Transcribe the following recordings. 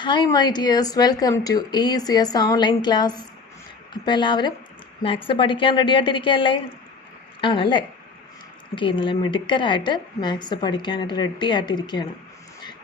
Hi my dears, welcome to ACS online class. അപ്പോൾ എല്ലാവരും maths പഠിക്കാൻ റെഡി ആയിട്ടിരിക്കുകയല്ലേ? ആണല്ലേ? ഓക്കെ, ഇന്നലെ മിടുക്കരായിട്ട് മാത്സ് പഠിക്കാനായിട്ട് റെഡി ആയിട്ടിരിക്കുകയാണ്.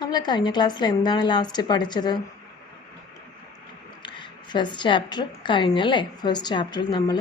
നമ്മൾ കഴിഞ്ഞ ക്ലാസ്സിൽ എന്താണ് ലാസ്റ്റ് പഠിച്ചത്? ഫസ്റ്റ് ചാപ്റ്റർ കഴിഞ്ഞല്ലേ? ഫസ്റ്റ് ചാപ്റ്ററിൽ നമ്മൾ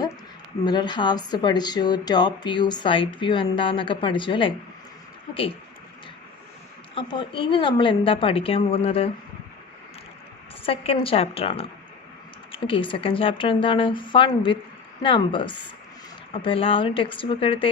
മിറർ ഹാഫ്സ് പഠിച്ചു, ടോപ്പ് വ്യൂ, സൈഡ് വ്യൂ എന്താണെന്നൊക്കെ പഠിച്ചു അല്ലേ? ഓക്കെ, അപ്പോൾ ഇനി നമ്മൾ എന്താ പഠിക്കാൻ പോകുന്നത്? സെക്കൻഡ് ചാപ്റ്റർ ആണ്. ഓക്കെ, സെക്കൻഡ് ചാപ്റ്റർ എന്താണ്? ഫൺ വിത്ത് നമ്പേഴ്സ്. അപ്പോൾ എല്ലാവരും ടെക്സ്റ്റ് ബുക്ക് എടുത്തേ.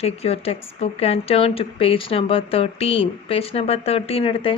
Take your text book and turn to page number 13. Page number 13 എടുത്തേ.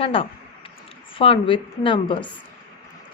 കണ്ടോ? ഫൺ വിത്ത് നമ്പേഴ്സ്.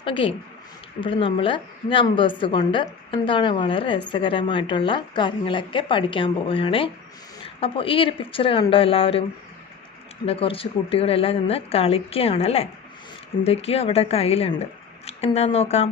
ഓക്കെ, ഇവിടെ നമ്മൾ നമ്പേഴ്സ് കൊണ്ട് എന്താണ് വളരെ രസകരമായിട്ടുള്ള കാര്യങ്ങളൊക്കെ പഠിക്കാൻ പോവുകയാണേ. അപ്പോൾ ഈ ഒരു പിക്ചർ കണ്ടോ എല്ലാവരും? ഇവിടെ കുറച്ച് കുട്ടികളെല്ലാം നിന്ന് കളിക്കുകയാണല്ലേ. എന്തൊക്കെയോ അവിടെ കയ്യിലുണ്ട്. എന്താണെന്ന് നോക്കാം.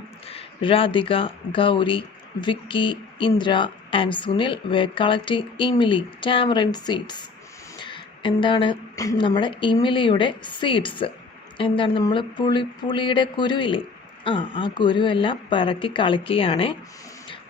Radhika, Gauri, Vicky, Indra and Sunil were collecting ഇമിലി ടാമറിൻഡ് സീഡ്സ്. എന്താണ് നമ്മുടെ ഇമിലിയുടെ സീഡ്സ്? എന്താണ് നമ്മൾ പുളിയുടെ കുരുവില്ലേ? ആ കുരുവെല്ലാം പിറക്കി കളിക്കുകയാണേ.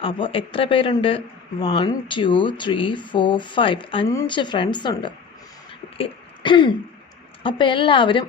അപ്പോൾ എത്ര പേരുണ്ട്? 1 2 3 4 5 5 ഫ്രണ്ട്സ് ഉണ്ട്. അപ്പോൾ എല്ലാവരും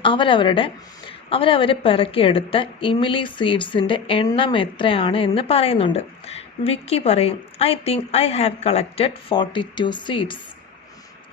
അവരവർ പിറക്കിയെടുത്ത ഇമിലി സീഡ്സിൻ്റെ എണ്ണം എത്രയാണ് എന്ന് പറയുന്നുണ്ട്. വിക്കി പറയും, I think I have collected 42 seeds.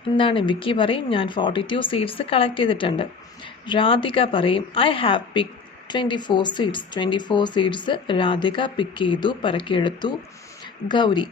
എന്താണ്? വിക്കി പറയും, ഞാൻ 42 സീഡ്സ് കളക്ട് ചെയ്തിട്ടുണ്ട്. രാധിക പറയും, I have pick 24 seeds. 24 seeds Radhika pick ചെയ്തു, പിറക്കിയെടുത്തു. Gauri,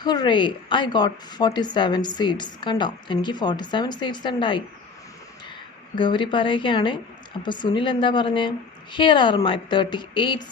hurray, I got 47 seeds. കണ്ടോ, എനിക്ക് 47 സീഡ്സ് ഉണ്ടായി. ഗൗരി പറയുകയാണ്. അപ്പോൾ സുനിൽ എന്താ പറഞ്ഞേ? Here are my 38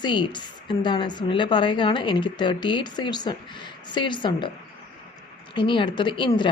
seeds. എന്താണ്? സുനിൽ പറയുകയാണ്, എനിക്ക് 38 സീഡ്സ് ഉണ്ട്. ഇനി അടുത്തത് ഇന്ദ്ര,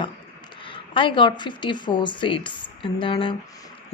ഐ ഗോട്ട് 54 സീഡ്സ്. എന്താണ്?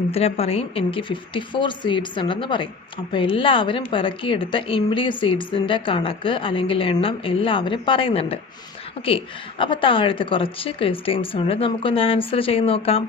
ഇന്ദ്ര പറയും, എനിക്ക് 54 സീഡ്സ് ഉണ്ടെന്ന് പറയും. അപ്പോൾ എല്ലാവരും പിറക്കിയെടുത്ത ഇമിലി സീഡ്സിൻ്റെ കണക്ക് അല്ലെങ്കിൽ എണ്ണം എല്ലാവരും പറയുന്നുണ്ട്. ഓക്കെ, അപ്പോൾ താഴത്തെ കുറച്ച് ക്വസ്റ്റ്യൻസ് ഉണ്ട്, നമുക്കൊന്ന് ആൻസർ ചെയ്ത് നോക്കാം.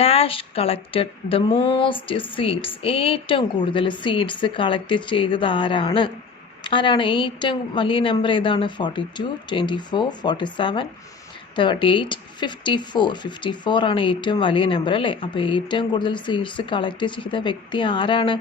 Dash collected the most seeds. ഏറ്റവും കൂടുതൽ സീഡ്സ് കളക്ട് ചെയ്തത് ആരാണ്? ഏറ്റവും വലിയ നമ്പർ ഏതാണ്? 42, 24, 47, 38, 54. 54 ആണ് ഏറ്റവും വലിയ നമ്പർ അല്ലേ? അപ്പോൾ ഏറ്റവും കൂടുതൽ സീഡ്സ് കളക്ട് ചെയ്ത വ്യക്തി ആരാണ്?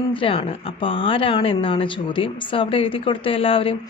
ഇന്ദ്ര ആണ്. അപ്പോൾ ആരാണ് എന്നാണ് ചോദ്യം. സോ അവിടെ എഴുതി കൊടുത്ത എല്ലാവരും.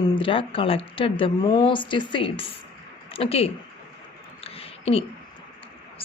Indra collected the most seeds. Okay, ഇനി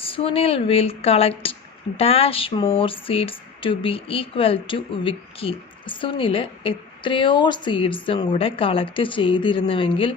Sunil will collect dash more seeds to be equal to Vicky. Sunil എത്രയോ സീഡ്സും കൂടെ കളക്ട് ചെയ്തിരുന്നുവെങ്കിൽ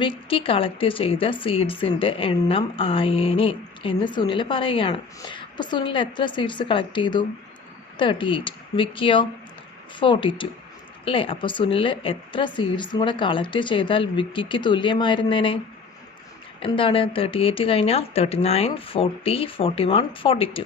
വിക്കി കളക്ട് ചെയ്ത സീഡ്സിൻ്റെ എണ്ണം ആയേനെ എന്ന് സുനിൽ പറയുകയാണ്. അപ്പോൾ സുനിൽ എത്ര സീഡ്സ് കളക്ട് ചെയ്തു? 38. വിക്കിയോ? 42 അല്ലേ? അപ്പോൾ സുനിൽ എത്ര സീഡ്സും കൂടെ കളക്ട് ചെയ്താൽ വിക്കിക്ക് തുല്യമായിരുന്നേനെ? എന്താണ്? 38 കഴിഞ്ഞാൽ 39, 40, 41, 42.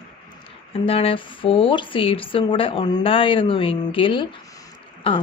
എന്താണ്? 4 സീഡ്സും കൂടെ ഉണ്ടായിരുന്നുവെങ്കിൽ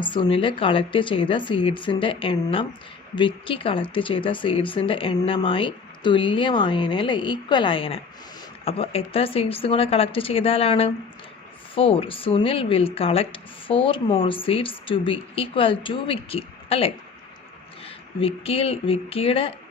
സുനിൽ കളക്ട് ചെയ്ത സീഡ്സിൻ്റെ എണ്ണം വിക്കി കളക്ട് ചെയ്ത സീഡ്സിൻ്റെ എണ്ണമായി തുല്യമായേനെ അല്ലേ? ഈക്വൽ ആയേനെ. അപ്പോൾ എത്ര സീഡ്സും കൂടെ കളക്ട് ചെയ്താലാണ്? 4. Sunil will collect 4 more seeds to be equal to Vicky അല്ലേ?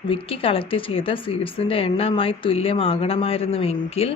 വിക്കി കളക്ട് ചെയ്ത സീഡ്സിൻ്റെ എണ്ണമായി തുല്യമാകണമായിരുന്നുവെങ്കിൽ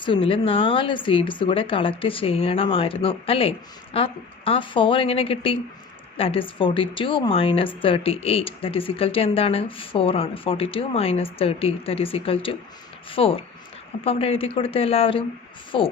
സുനിൽ 4 സീഡ്സ് കൂടെ കളക്ട് ചെയ്യണമായിരുന്നു അല്ലേ? ആ 4 എങ്ങനെ കിട്ടി? That is 42 minus 38. That is equal to എന്താണ്? 4 ആണ്. 42 minus 38 that is equal to 4. അപ്പോൾ അവിടെ എഴുതി കൊടുത്ത എല്ലാവരും 4.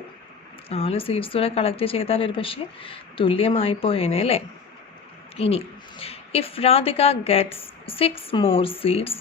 4 സീഡ്സ് കൂടെ കളക്ട് ചെയ്താൽ ഒരു പക്ഷേ തുല്യമായി പോയേനെ അല്ലേ? ഇനി if Radhika gets 6 more seeds,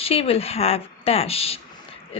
she will have dash.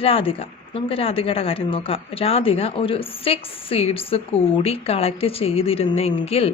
Radhika, നമുക്ക് രാധികയുടെ കാര്യം നോക്കാം. രാധിക ഒരു 6 സീഡ്സ് കൂടി കളക്ട് ചെയ്തിരുന്നെങ്കിൽ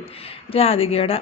രാധികയുടെ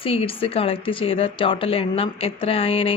സീഡ്സ് കളക്ട് ചെയ്ത ടോട്ടൽ എണ്ണം എത്ര ആയേനെ?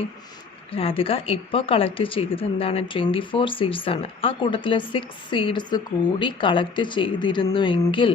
രാധിക ഇപ്പോൾ കളക്ട് ചെയ്തത് എന്താണ്? 24 സീഡ്സ് ആണ്. ആ കൂട്ടത്തിൽ 6 സീഡ്സ് കൂടി കളക്ട് ചെയ്തിരുന്നുവെങ്കിൽ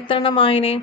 എത്ര എണ്ണമായേനെ?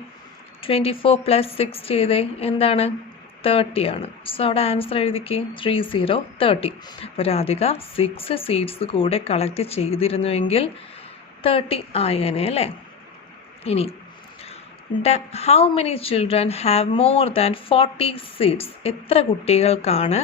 24 + 6 ചെയ്തേ എന്താണ്? 30 ആണ്. സോ അവിടെ ആൻസർ എഴുതിക്കേ 30. അപ്പോൾ രാധിക 6 സീഡ്സ് കൂടെ കളക്ട് ചെയ്തിരുന്നുവെങ്കിൽ 30 ആയേനെ അല്ലേ. ഇനി how many children have more than 40 seeds? എത്ര കുട്ടികൾക്കാണ്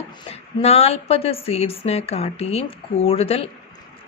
40 സീഡ്സിനെ കാട്ടിയും കൂടുതൽ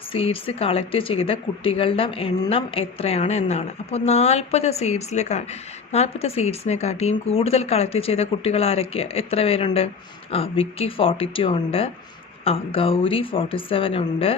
സീഡ്സ് കളക്ട് ചെയ്ത കുട്ടികളുടെ എണ്ണം എത്രയാണ് എന്നാണ്. അപ്പോൾ 40 സീഡ്സിനെ കാട്ടിയും കൂടുതൽ കളക്ട് ചെയ്ത കുട്ടികൾ ആരൊക്കെയാണ്? എത്ര പേരുണ്ട്? വിക്കി 42 ഉണ്ട്, ഗൗരി 47 ഉണ്ട്,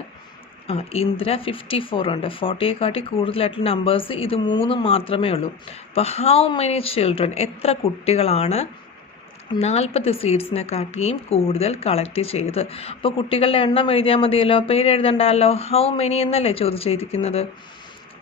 ഇന്ദ്ര 54 ഉണ്ട്. 40യെ കാട്ടി കൂടുതലായിട്ടുള്ള നമ്പേഴ്സ് ഇത് 3 മാത്രമേ ഉള്ളൂ. അപ്പോൾ ഹൗ മെനി ചിൽഡ്രൻ, എത്ര കുട്ടികളാണ് 40 സീഡ്സിനെ കാട്ടിയും കൂടുതൽ കളക്ട് ചെയ്ത്? അപ്പോൾ കുട്ടികളുടെ എണ്ണം എഴുതിയാൽ മതിയല്ലോ, പേര് എഴുതണ്ടല്ലോ. ഹൗ മെനി എന്നല്ലേ ചോദിച്ചിരിക്കുന്നത്.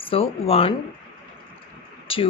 സോ 1 2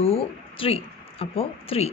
3. അപ്പോൾ 3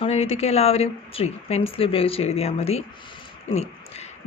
അവിടെ എഴുതിക്കുക എല്ലാവരും. 3 പെൻസിൽ ഉപയോഗിച്ച് എഴുതിയാൽ മതി. ഇനി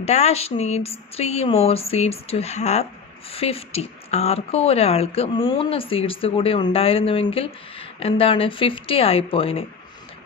dash needs 3 more seeds to have 50. ആർക്കോ ഒരാൾക്ക് 3 സീഡ്സ് കൂടി ഉണ്ടായിരുന്നുവെങ്കിൽ എന്താണ് 50 ആയിപ്പോയനെ.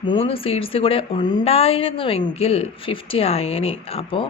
3 സീഡ്സ് കൂടെ ഉണ്ടായിരുന്നുവെങ്കിൽ 50 ആയേനെ. അപ്പോൾ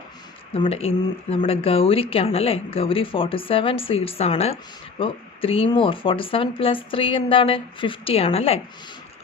നമ്മുടെ ഗൗരിക്കാണല്ലേ, ഗൗരി 47 സീഡ്സ് ആണ്. അപ്പോൾ 3 more 47 + 3 എന്താണ് 50 ആണല്ലേ.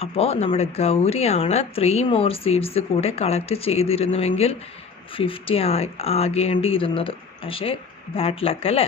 അപ്പോൾ നമ്മുടെ ഗൗരിയാണ് 3 more സീഡ്സ് കൂടെ കളക്ട് ചെയ്തിരുന്നുവെങ്കിൽ 50 ആകേണ്ടിയിരുന്നത്. പക്ഷേ ബാഡ് ലക്ക് അല്ലേ.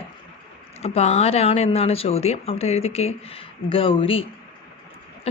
അപ്പോൾ ആരാണ് എന്നാണ് ചോദ്യം. അവിടെ എഴുതിക്കേ ഗൗരി.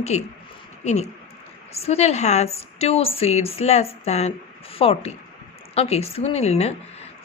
ഓക്കെ. ഇനി Sunil has 2 seeds less than 40. Okay, സുനിലിന്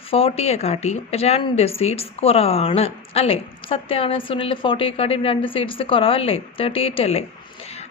40യെ കാട്ടിയും 2 സീഡ്സ് കുറവാണ് അല്ലേ. സത്യമാണ്, സുനിൽ 40യെ കാട്ടിയും 2 സീഡ്സ് കുറവല്ലേ, 38 അല്ലേ.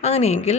അങ്ങനെയെങ്കിൽ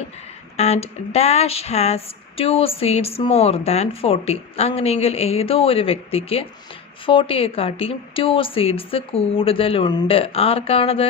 and dash has 2 seeds more than 40. അങ്ങനെയെങ്കിൽ ഏതോ ഒരു വ്യക്തിക്ക് 40യെ കാട്ടിയും 2 സീഡ്സ് കൂടുതലുണ്ട്. ആർക്കാണത്?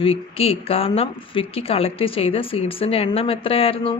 വിക്കി. കാരണം വിക്കി കളക്ട് ചെയ്ത സീഡ്സിൻ്റെ എണ്ണം എത്രയായിരുന്നു?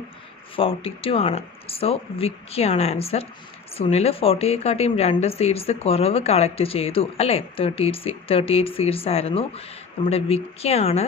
42 ആണ്. സോ വിക്കിയാണ് ആൻസർ. സുനിൽ 40യെ കാട്ടിയും 2 സീഡ്സ് കുറവ് കളക്ട് ചെയ്തു അല്ലേ, 38 സീഡ്സ് ആയിരുന്നു. നമ്മുടെ വിക്കിയാണ്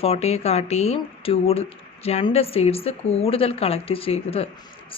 40യെ കാട്ടിയും 2 സീഡ്സ് കൂടുതൽ കളക്ട് ചെയ്തത്.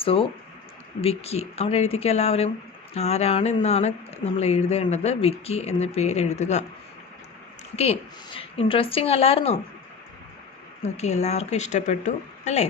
സോ വിക്കി അവിടെ എഴുതിക്കുക എല്ലാവരും. ആരാണ് എന്നാണ് നമ്മൾ എഴുതേണ്ടത്. വിക്കി എന്ന പേര് എഴുതുക. ഓക്കെ, ഇൻട്രസ്റ്റിംഗ് അല്ലായിരുന്നോ? ഓക്കെ, എല്ലാവർക്കും ഇഷ്ടപ്പെട്ടു അല്ലേ.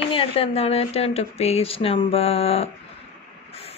ഇനി അടുത്ത് എന്താണ്? Turn to page number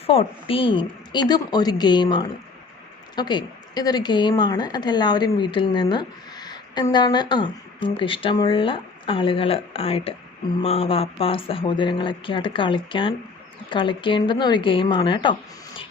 14. ഇതും ഒരു ഗെയിമാണ്. ഓക്കെ, ഇതൊരു ഗെയിമാണ്. അതെല്ലാവരും വീട്ടിൽ നിന്ന് എന്താണ് നിങ്ങൾക്ക് ഇഷ്ടമുള്ള ആളുകൾ ആയിട്ട്, ഉമ്മ വാപ്പ സഹോദരങ്ങളൊക്കെ ആയിട്ട് കളിക്കേണ്ടുന്ന ഒരു ഗെയിമാണ് കേട്ടോ.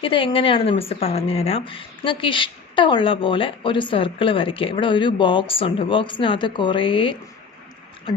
ഇത് എങ്ങനെയാണെന്ന് മിസ് പറഞ്ഞുതരാം. നിങ്ങൾക്ക് ഇഷ്ടമുള്ള പോലെ ഒരു സർക്കിൾ വരയ്ക്കുക. ഇവിടെ ഒരു ബോക്സ് ഉണ്ട്. ബോക്സിനകത്ത് കുറേ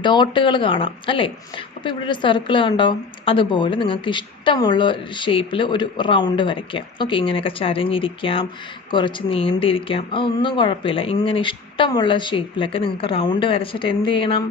ഡോട്ടുകൾ കാണാം അല്ലേ. അപ്പോൾ ഇവിടെ ഒരു സർക്കിൾ കണ്ടോ? അതുപോലെ നിങ്ങൾക്ക് ഇഷ്ടമുള്ള ഷേപ്പിൽ ഒരു റൗണ്ട് വരയ്ക്കാം. ഓക്കെ, ഇങ്ങനെയൊക്കെ ചരിഞ്ഞിരിക്കാം, കുറച്ച് നീണ്ടിരിക്കാം, അതൊന്നും കുഴപ്പമില്ല. ഇങ്ങനെ ഇഷ്ടമുള്ള ഷേപ്പിലൊക്കെ നിങ്ങൾക്ക് റൗണ്ട് വരച്ചിട്ട് എന്ത് ചെയ്യണം?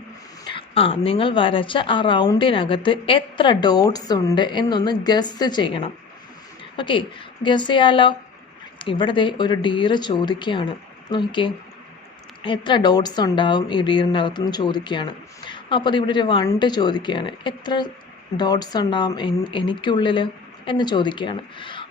നിങ്ങൾ വരച്ച ആ റൗണ്ടിനകത്ത് എത്ര ഡോട്ട്സ് ഉണ്ട് എന്നൊന്ന് ഗസ് ചെയ്യണം. ഓക്കെ, ഗസ് ചെയ്യാലോ. ഇവിടെ ഒരു ഡീർ ചോദിക്കുകയാണ്. നോക്കിക്കേ, എത്ര ഡോട്ട്സ് ഉണ്ടാവും ഈ ഡീറിൻ്റെ അകത്തുനിന്ന് ചോദിക്കുകയാണ്. അപ്പോൾ അത് ഇവിടെ ഒരു വണ്ട് ചോദിക്കുകയാണ്. എത്ര ഡോട്ട്സ് ഉണ്ടാവും എനിക്കുള്ളിൽ എന്ന് ചോദിക്കുകയാണ്.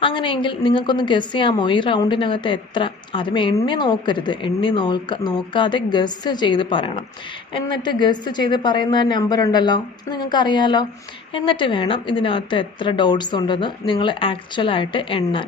അങ്ങനെയെങ്കിൽ നിങ്ങൾക്കൊന്ന് ഗസ് ചെയ്യാമോ ഈ റൗണ്ടിനകത്ത് എത്ര? ആദ്യം എണ്ണി നോക്കരുത്, നോക്കാതെ ഗസ് ചെയ്ത് പറയണം. എന്നിട്ട് ഗസ് ചെയ്ത് പറയുന്ന നമ്പർ ഉണ്ടല്ലോ, നിങ്ങൾക്കറിയാലോ. എന്നിട്ട് വേണം ഇതിനകത്ത് എത്ര ഡോട്ട്സ് ഉണ്ടെന്ന് നിങ്ങൾ ആക്ച്വലായിട്ട് എണ്ണാൻ.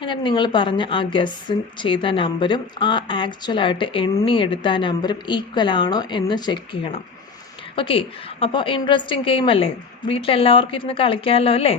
എന്നിട്ട് നിങ്ങൾ പറഞ്ഞ ആ ഗസ് ചെയ്ത നമ്പരും ആ ആക്ച്വലായിട്ട് എണ്ണിയെടുത്ത നമ്പറും ഈക്വൽ ആണോ എന്ന് ചെക്ക് ചെയ്യണം. ഓക്കെ, അപ്പോൾ ഇൻട്രസ്റ്റിംഗ് ഗെയിം അല്ലേ. വീട്ടിലെല്ലാവർക്കും ഇരുന്ന് കളിക്കാമല്ലോ അല്ലേ.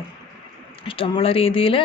ഇഷ്ടമുള്ള രീതിയിൽ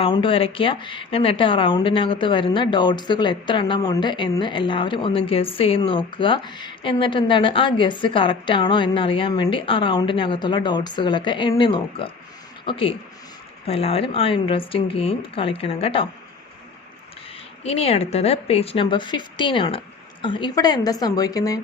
റൗണ്ട് വരയ്ക്കുക. എന്നിട്ട് ആ റൗണ്ടിനകത്ത് വരുന്ന ഡോട്ട്സുകൾ എത്ര എണ്ണമുണ്ട് എന്ന് എല്ലാവരും ഒന്ന് ഗസ് ചെയ്ത് നോക്കുക. എന്നിട്ട് എന്താണ്, ആ ഗസ് കറക്റ്റ് ആണോ എന്നറിയാൻ വേണ്ടി ആ റൗണ്ടിനകത്തുള്ള ഡോട്ട്സുകളൊക്കെ എണ്ണി നോക്കുക. ഓക്കെ, അപ്പോൾ എല്ലാവരും ആ ഇൻട്രസ്റ്റിംഗ് ഗെയിം കളിക്കണം കേട്ടോ. ഇനി അടുത്തത് പേജ് നമ്പർ 15 ആണ്. ഇവിടെ എന്താ സംഭവിക്കുന്നത്?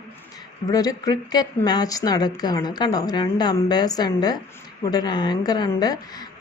ഇവിടെ ഒരു ക്രിക്കറ്റ് മാച്ച് നടക്കുകയാണ്. കണ്ടോ, 2 അമ്പയേഴ്സ് ഉണ്ട്, ഇവിടെ ഒരു ആങ്കർ ഉണ്ട്.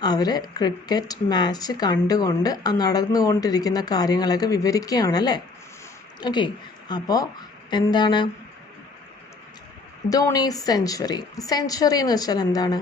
അവർ ക്രിക്കറ്റ് മാച്ച് കണ്ടുകൊണ്ട് ആ നടന്നുകൊണ്ടിരിക്കുന്ന കാര്യങ്ങളൊക്കെ വിവരിക്കുകയാണല്ലേ. ഓക്കെ, അപ്പോൾ എന്താണ് ധോണി സെഞ്ച്വറി എന്ന് വെച്ചാൽ എന്താണ്?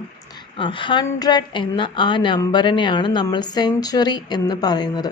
100 എന്ന ആ നമ്പറിനെയാണ് നമ്മൾ സെഞ്ച്വറി എന്ന് പറയുന്നത്.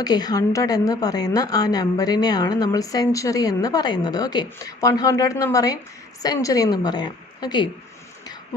ഓക്കെ, 100 എന്ന് പറയുന്ന ആ നമ്പറിനെയാണ് നമ്മൾ സെഞ്ച്വറി എന്ന് പറയുന്നത്. ഓക്കെ, 100 എന്നും പറയും, സെഞ്ച്വറി എന്നും പറയാം. Okay,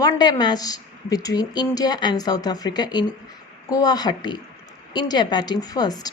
one day match between India and south Africa in Guwahati. India batting first.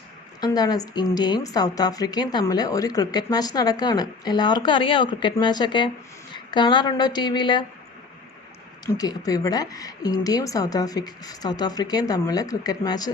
എന്താണ്, ഇന്ത്യയും സൗത്ത് ആഫ്രിക്കയും തമ്മിൽ ഒരു ക്രിക്കറ്റ് മാച്ച് നടക്കുകയാണ്. എല്ലാവർക്കും അറിയാമോ ക്രിക്കറ്റ് മാച്ചൊക്കെ? കാണാറുണ്ടോ ടി വിയിൽ? ഓക്കെ, അപ്പോൾ ഇവിടെ ഇന്ത്യയും സൗത്ത് ആഫ്രിക്കയും തമ്മിൽ ക്രിക്കറ്റ് മാച്ച്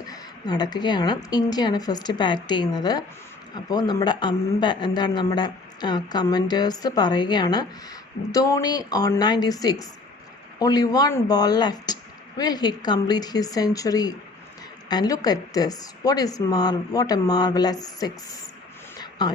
നടക്കുകയാണ്. ഇന്ത്യയാണ് ഫസ്റ്റ് ബാറ്റ് ചെയ്യുന്നത്. അപ്പോൾ നമ്മുടെ എന്താണ്, നമ്മുടെ കമൻറ്റേഴ്സ് പറയുകയാണ്, Dhoni on 96, only one ball left, will he complete his century? And look at this, what a marvelous six.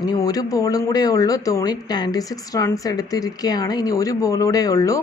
ഇനി ഒരു ബോളും കൂടെ ഉള്ളൂ. ധോണി 96 റൺസ് എടുത്തിരിക്കുകയാണ്. ഇനി ഒരു ബോളൂടെ ഉള്ളൂ.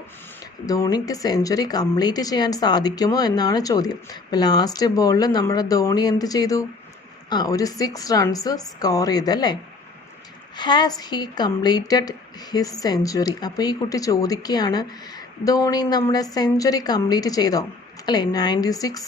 ധോണിക്ക് സെഞ്ച്വറി കംപ്ലീറ്റ് ചെയ്യാൻ സാധിക്കുമോ എന്നാണ് ചോദ്യം. അപ്പോൾ ലാസ്റ്റ് ബോളിൽ നമ്മുടെ ധോണി എന്ത് ചെയ്തു? ഒരു 6 റൺസ് സ്കോർ ചെയ്തല്ലേ. Has he completed his century? അപ്പോൾ ഈ കുട്ടി ചോദിക്കുകയാണ്, ധോണി നമ്മുടെ സെഞ്ച്വറി കംപ്ലീറ്റ് ചെയ്തോ? അല്ലേ, 96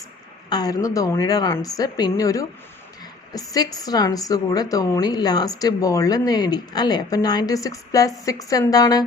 ആയിരുന്നു ധോണിയുടെ റൺസ്. പിന്നെ ഒരു 6 റൺസ് കൂടെ ധോണി ലാസ്റ്റ് ബോളിൽ നേടി അല്ലേ. അപ്പോൾ 96 + 6 എന്താണ്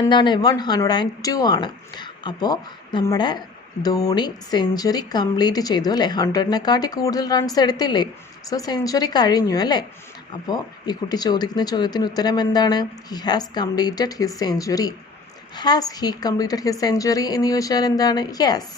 102 ആണ്. അപ്പോൾ നമ്മുടെ ധോണി സെഞ്ച്വറി കംപ്ലീറ്റ് ചെയ്തു അല്ലേ. 100-നെക്കാട്ടി കൂടുതൽ റൺസ് എടുത്തില്ലേ. സോ സെഞ്ച്വറി കഴിഞ്ഞു അല്ലേ. അപ്പോൾ ഈ കുട്ടി ചോദിക്കുന്ന ചോദ്യത്തിന് ഉത്തരം എന്താണ്? He has completed his century. Has he completed his century എന്ന് ചോദിച്ചാൽ എന്താണ്? യെസ്.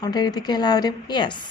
അവിടെ എഴുതിക്കുക എല്ലാവരും, യെസ്.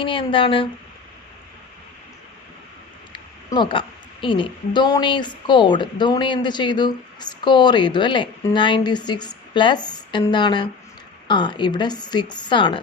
ഇനി എന്താണ് നോക്കാം. ഇനി ധോണി സ്കോർഡ്. ധോണി എന്ത് ചെയ്തു? സ്കോർ ചെയ്തു അല്ലേ. 96 പ്ലസ് എന്താണ്? ഇവിടെ 6 ആണ്.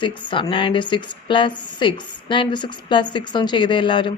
6 ആണ്. 96 + 6. 96 + 6 ഒന്ന് ചെയ്ത് എല്ലാവരും.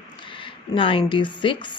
96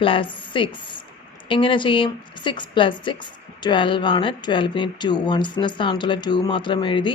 + 6 എങ്ങനെ ചെയ്യും? 6 + 6 12 ആണ്. 12ന് 2 വൺസിൻ്റെ സ്ഥാനത്തുള്ള 2 മാത്രം എഴുതി.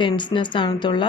ടെൻസിൻ്റെ സ്ഥാനത്തുള്ള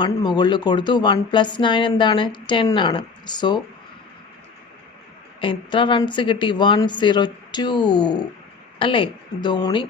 1 മുകളിൽ കൊടുത്തു. 1 + 9 എന്താണ്? 10 ആണ്. സോ എത്ര റൺസ് കിട്ടി? 102 അല്ലേ. ധോണി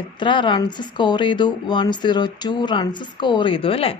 എത്ര റൺസ് സ്കോർ ചെയ്തു? 102 റൺസ് സ്കോർ ചെയ്തു അല്ലേ.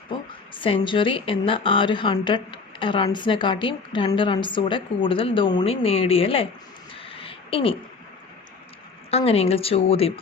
അപ്പോൾ സെഞ്ച്വറി എന്ന ആ ഒരു 100 റൺസിനെക്കാട്ടിയും 2 റൺസ് കൂടെ കൂടുതൽ ധോണി നേടിയല്ലേ. ഇനി അങ്ങനെയെങ്കിൽ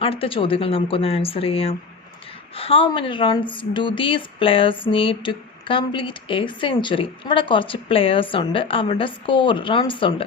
അടുത്ത ചോദ്യങ്ങൾ നമുക്കൊന്ന് ആൻസർ ചെയ്യാം. How many runs do these players need to complete a century? ഇവിടെ കുറച്ച് പ്ലെയേഴ്സ് ഉണ്ട്, അവരുടെ റൺസ് ഉണ്ട്.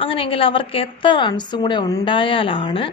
അങ്ങനെയെങ്കിൽ അവർക്ക് എത്ര റൺസും കൂടെ ഉണ്ടായാലാണ്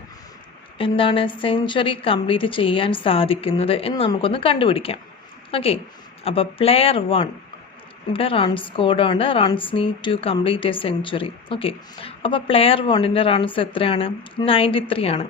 എന്താണ് സെഞ്ച്വറി കംപ്ലീറ്റ് ചെയ്യാൻ സാധിക്കുന്നത് എന്ന് നമുക്കൊന്ന് കണ്ടുപിടിക്കാം. ഓക്കെ, അപ്പോൾ പ്ലെയർ 1 ഇവിടെ runs scored, runs need to complete a century. Okay, അപ്പോൾ പ്ലെയർ 1ൻ്റെ റൺസ് എത്രയാണ്? 93 ആണ്.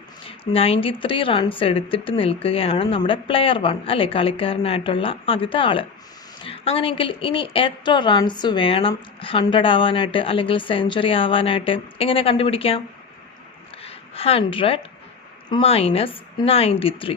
93 റൺസ് എടുത്തിട്ട് നിൽക്കുകയാണ് നമ്മുടെ പ്ലെയർ 1 അല്ലേ, കളിക്കാരനായിട്ടുള്ള ആദ്യത്തെ ആൾ. അങ്ങനെയെങ്കിൽ ഇനി എത്ര റൺസ് വേണം 100 ആവാനായിട്ട് അല്ലെങ്കിൽ സെഞ്ച്വറി ആവാനായിട്ട്? എങ്ങനെ കണ്ടുപിടിക്കാം? 100 - 93.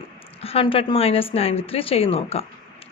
100 - 93 ചെയ്ത് നോക്കാം.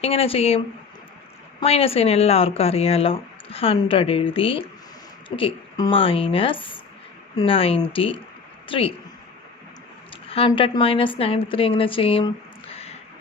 എങ്ങനെ ചെയ്യും? മൈനസ് ചെയ്യാൻ എല്ലാവർക്കും അറിയാമല്ലോ. 100 എഴുതി. ഓക്കെ, -93. 100 - 93 എങ്ങനെ ചെയ്യും?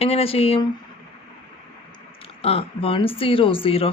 100.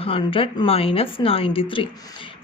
100 - 93.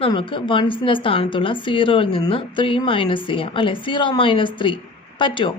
നമുക്ക് വൺസിൻ്റെ സ്ഥാനത്തുള്ള 0യിൽ നിന്ന് 3 മൈനസ് ചെയ്യാം അല്ലേ. 0 - 3 പറ്റുമോ?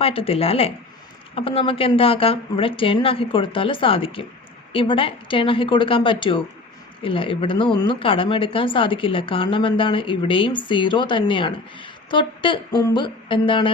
പറ്റത്തില്ല അല്ലേ. അപ്പം നമുക്ക് എന്താക്കാം? ഇവിടെ 10 ആക്കി കൊടുത്താൽ സാധിക്കും. ഇവിടെ 10 ആക്കി കൊടുക്കാൻ പറ്റുമോ? ഇല്ല. ഇവിടുന്ന് ഒന്നും കടമെടുക്കാൻ സാധിക്കില്ല. കാരണം എന്താണ്? ഇവിടെയും 0 തന്നെയാണ്. തൊട്ട് മുമ്പ് എന്താണ്?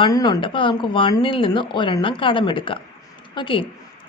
1 ഉണ്ട്. അപ്പോൾ നമുക്ക് 1ൽ നിന്ന് ഒരെണ്ണം കടമെടുക്കാം. ഓക്കെ,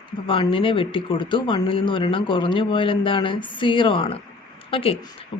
അപ്പോൾ 1നെ വെട്ടിക്കൊടുത്തു. 1ൽ നിന്ന് ഒരെണ്ണം കുറഞ്ഞു പോയാൽ എന്താണ്? 0 ആണ്. ഓക്കെ,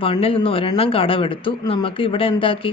1ൽ നിന്ന് ഒരെണ്ണം കടമെടുത്തു. നമുക്ക് ഇവിടെ എന്താക്കി?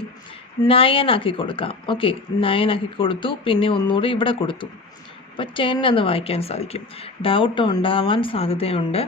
9 ആക്കി കൊടുക്കാം. ഓക്കെ, 9 ആക്കി കൊടുത്തു. പിന്നെ ഒന്നുകൂടി ഇവിടെ കൊടുത്തു. അപ്പോൾ 10 എന്ന് വായിക്കാൻ സാധിക്കും. ഡൗട്ട് ഉണ്ടാവാൻ സാധ്യതയുണ്ട്.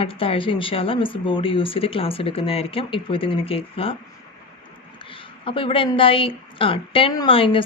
അടുത്ത ആഴ്ച ഇൻഷാല്ല മിസ് ബോർഡ് യൂസ് ചെയ്ത് ക്ലാസ് എടുക്കുന്നതായിരിക്കും. ഇപ്പോൾ ഇതിങ്ങനെ കേൾക്കുക. അപ്പോൾ ഇവിടെ എന്തായി? 10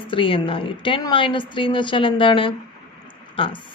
- 3 എന്നായി. 10 - 3 എന്ന് വെച്ചാൽ എന്താണ്?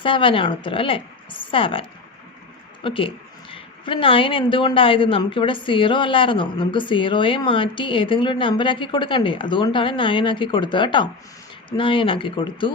7 ആണ് ഉത്തരം അല്ലേ. 7. ഓക്കെ, ഇവിടെ 9 എന്തുകൊണ്ടായത്? നമുക്കിവിടെ 0 അല്ലായിരുന്നോ? നമുക്ക് 0യെ മാറ്റി ഏതെങ്കിലും ഒരു നമ്പറാക്കി കൊടുക്കണ്ടേ? അതുകൊണ്ടാണ് 9 ആക്കി കൊടുത്തത് കേട്ടോ. 9 ആക്കി കൊടുത്തു.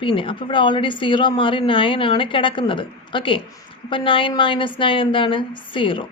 പിന്നെ അപ്പോൾ ഇവിടെ ഓൾറെഡി 0 മാറി 9 ആണ് കിടക്കുന്നത്. ഓക്കെ, അപ്പോൾ 9 - 9 എന്താണ്? 0.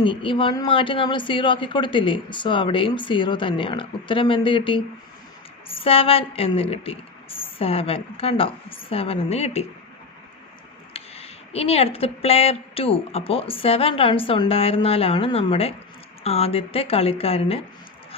ഇനി ഈ 1 മാറ്റി നമ്മൾ 0 ആക്കി കൊടുത്തില്ലേ? സോ അവിടെയും 0 തന്നെയാണ്. ഉത്തരം എന്ത് കിട്ടി? 7 എന്ന് കിട്ടി. 7 കണ്ടോ? 7 എന്ന് കിട്ടി. ഇനി അടുത്തത് പ്ലെയർ 2. അപ്പോൾ 7 റൺസ് ഉണ്ടായിരുന്നാലാണ് നമ്മുടെ ആദ്യത്തെ കളിക്കാരന്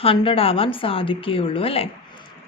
100 ആവാൻ സാധിക്കുകയുള്ളൂ അല്ലേ?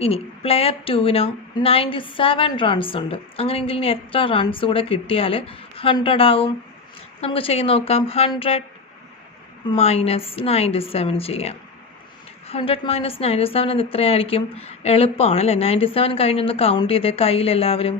ഇനി പ്ലെയർ 2വിനോ 97 റൺസ് ഉണ്ട്. അങ്ങനെയെങ്കിൽ ഇനി എത്ര റൺസ് കൂടെ കിട്ടിയാൽ 100 ആവും? നമുക്ക് ചെയ്ത് നോക്കാം. 100 - 97 ചെയ്യാം. 100 - 97 എന്ന് എത്രയായിരിക്കും? എളുപ്പമാണ് അല്ലേ? 97 കഴിഞ്ഞൊന്ന് കൗണ്ട് ചെയ്തേ കയ്യിലെല്ലാവരും.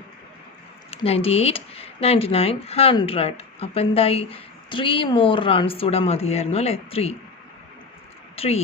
98, 99, 100. അപ്പോൾ എന്തായി? 3 more റൺസ് കൂടെ മതിയായിരുന്നു അല്ലേ? 3.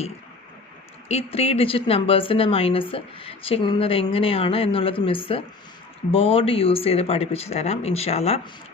ഈ 3 ഡിജിറ്റ് നമ്പേഴ്സിൻ്റെ മൈനസ് ചെയ്യുന്നത് എങ്ങനെയാണ് എന്നുള്ളത് മിസ്സ് ബോർഡ് യൂസ് ചെയ്ത് പഠിപ്പിച്ചു തരാം ഇൻഷാല്ല.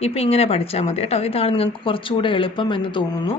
ഇപ്പോൾ ഇങ്ങനെ പഠിച്ചാൽ മതി കേട്ടോ. ഇതാണ് നിങ്ങൾക്ക് കുറച്ചുകൂടെ എളുപ്പം എന്ന് തോന്നുന്നു.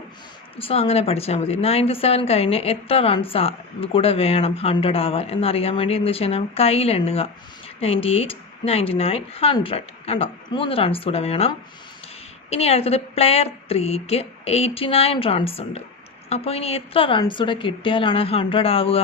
സോ അങ്ങനെ പഠിച്ചാൽ മതി. 97 കഴിഞ്ഞ് എത്ര റൺസ് കൂടെ വേണം 100 ആവാൻ എന്നറിയാൻ വേണ്ടി എന്ത് ചെയ്യണം? കയ്യിലെണ്ണുക. 98, 99, 100 കണ്ടോ? 3 റൺസ് കൂടെ വേണം. ഇനി അടുത്തത് പ്ലെയർ 3ക്ക് 89 റൺസ് ഉണ്ട്. അപ്പോൾ ഇനി എത്ര റൺസ് കൂടെ കിട്ടിയാലാണ് 100 ആവുക?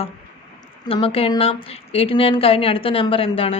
നമുക്ക് എണ്ണാം. 89 കഴിഞ്ഞ് അടുത്ത നമ്പർ എന്താണ്?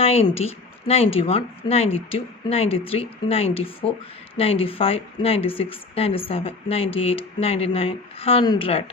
90, 91, 92, 93, 94, 95, 96, 97, 98, 99, 100.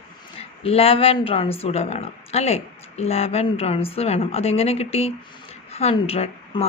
11 റൺസ് കൂടെ വേണം അല്ലേ? 11 റൺസ് വേണം. അതെങ്ങനെ കിട്ടി? 100 -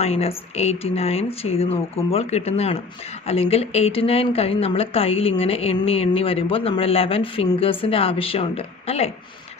89 ചെയ്ത് നോക്കുമ്പോൾ കിട്ടുന്നതാണ്. അല്ലെങ്കിൽ 89 കഴിഞ്ഞ് നമ്മൾ കയ്യിൽ ഇങ്ങനെ എണ്ണി വരുമ്പോൾ നമ്മൾ 11 ഫിംഗേഴ്സിൻ്റെ ആവശ്യമുണ്ട് അല്ലേ?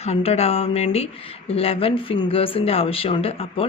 100 ആവാൻ വേണ്ടി 11 ഫിംഗേഴ്സിൻ്റെ ആവശ്യമുണ്ട്. അപ്പോൾ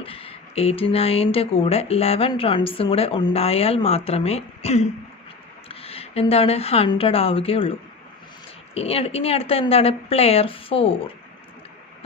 89ൻ്റെ കൂടെ 11 റൺസും കൂടെ ഉണ്ടായാൽ മാത്രമേ എന്താണ് 100 ആവുകയുള്ളൂ. ഇനി അടുത്ത എന്താണ്? പ്ലെയർ 4.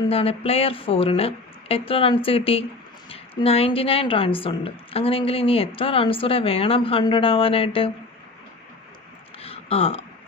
എന്താണ്? പ്ലെയർ 4ന് എത്ര റൺസ് കിട്ടി? 99 റൺസ് ഉണ്ട്. അങ്ങനെയെങ്കിൽ ഇനി എത്ര റൺസ് കൂടെ വേണം 100 ആവാനായിട്ട്?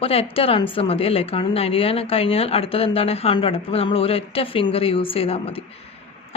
ഒരൊറ്റ റൺസ് മതി അല്ലേ? കാരണം 99 കഴിഞ്ഞാൽ അടുത്തത് എന്താണ്? 100. അപ്പോൾ നമ്മൾ ഒരൊറ്റ ഫിംഗർ യൂസ് ചെയ്താൽ മതി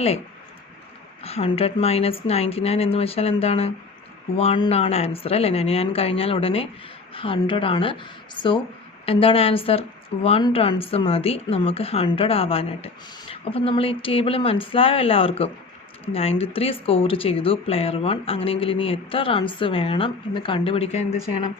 അല്ലേ? 100 - 99 എന്ന് വെച്ചാൽ എന്താണ്? 1 ആണ് ആൻസർ അല്ലേ? 99 കഴിഞ്ഞാൽ ഉടനെ 100 ആണ്. സോ എന്താണ് ആൻസർ? 1 റൺസ് മതി നമുക്ക് 100 ആവാനായിട്ട്. അപ്പം നമ്മൾ ഈ ടേബിൾ മനസ്സിലായോ എല്ലാവർക്കും? 93 സ്കോർ ചെയ്തു പ്ലെയർ 1. അങ്ങനെയെങ്കിൽ ഇനി എത്ര റൺസ് വേണം എന്ന് കണ്ടുപിടിക്കാൻ എന്ത് ചെയ്യണം?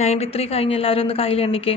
93 കഴിഞ്ഞ് എല്ലാവരും ഒന്ന് കയ്യിൽ എണ്ണിക്കേ.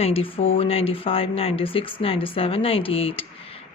94, 95, 96, 97, 98,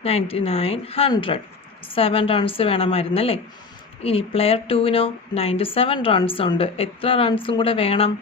99, 100. 7 റൺസ് വേണമായിരുന്നല്ലേ? ഇനി പ്ലെയർ 2വിനോ 97 റൺസ് ഉണ്ട്. എത്ര റൺസും കൂടെ വേണം?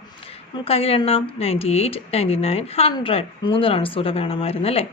നമുക്ക് കയ്യിലെണ്ണാം. 98, 99, 100. 3 റൺസ് കൂടെ വേണമായിരുന്നല്ലേ?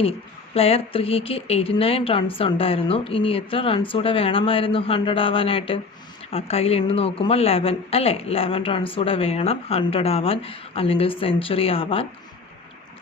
ഇനി പ്ലെയർ 3ക്ക് 89 റൺസ് ഉണ്ടായിരുന്നു. ഇനി എത്ര റൺസ് കൂടെ വേണമായിരുന്നു 100 ആവാനായിട്ട്? കയ്യിൽ എണ്ണി നോക്കുമ്പോൾ 11 അല്ലേ? 11 റൺസ് കൂടെ വേണം 100 ആവാൻ, അല്ലെങ്കിൽ സെഞ്ചുറി ആവാൻ.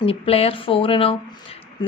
ഇനി പ്ലെയർ 4നോ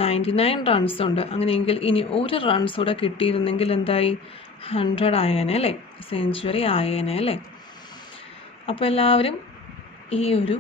99 റൺസ് ഉണ്ട്. അങ്ങനെയെങ്കിൽ ഇനി ഒരു റൺസ് കൂടെ കിട്ടിയിരുന്നെങ്കിൽ എന്തായി? 100 ആയേനെ അല്ലേ? സെഞ്ചുറി ആയേനെ അല്ലേ? അപ്പോൾ എല്ലാവരും ഈ ഒരു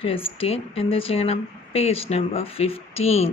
ക്വസ്റ്റ്യൻ എന്ത് ചെയ്യണം? പേജ് നമ്പർ 15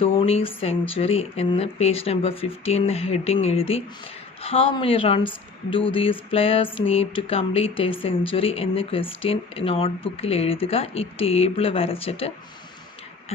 ധോണി സെഞ്ചുറി എന്ന് പേജ് നമ്പർ 15 ഹെഡിങ് എഴുതി how many runs do these players need to complete a century എന്ന ക്വസ്റ്റ്യൻ നോട്ട്ബുക്കിൽ എഴുതുക. ഈ ടേബിൾ വരച്ചിട്ട്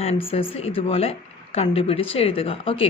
ആൻസേഴ്സ് ഇതുപോലെ കണ്ടുപിടിച്ച് എഴുതുക. ഓക്കെ,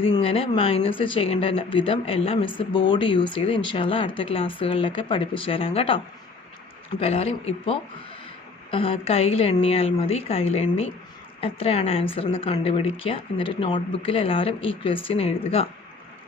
ഇതിങ്ങനെ മൈനസ് ചെയ്യേണ്ട വിധം എല്ലാം മിസ് ബോർഡ് യൂസ് ചെയ്ത് ഇൻഷാല്ലാ അടുത്ത ക്ലാസ്സുകളിലൊക്കെ പഠിപ്പിച്ചു തരാം കേട്ടോ. അപ്പോൾ എല്ലാവരും ഇപ്പോൾ കയ്യിലെണ്ണിയാൽ മതി. കയ്യിലെണ്ണി എത്രയാണ് ആൻസർ എന്ന് കണ്ടുപിടിക്കുക. എന്നിട്ട് നോട്ട്ബുക്കിൽ എല്ലാവരും ഈ ക്വസ്റ്റ്യൻ എഴുതുക.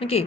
ഓക്കെ,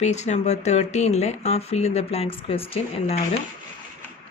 പേജ് നമ്പർ 13 ആ fill in the blanks question എല്ലാവരും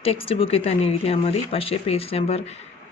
ടെക്സ്റ്റ് ബുക്കിൽ തന്നെ എഴുതിയാൽ മതി. പക്ഷേ പേജ് നമ്പർ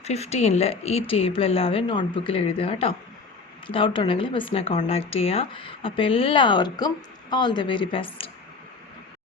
15 ഈ ടേബിൾ എല്ലാവരും നോട്ട്ബുക്കിൽ എഴുതുക കേട്ടോ. ഡൗട്ട് ഉണ്ടെങ്കിൽ മിസ്സിനെ കോൺടാക്റ്റ് ചെയ്യുക. അപ്പോൾ എല്ലാവർക്കും ഓൾ ദ വെരി ബെസ്റ്റ്.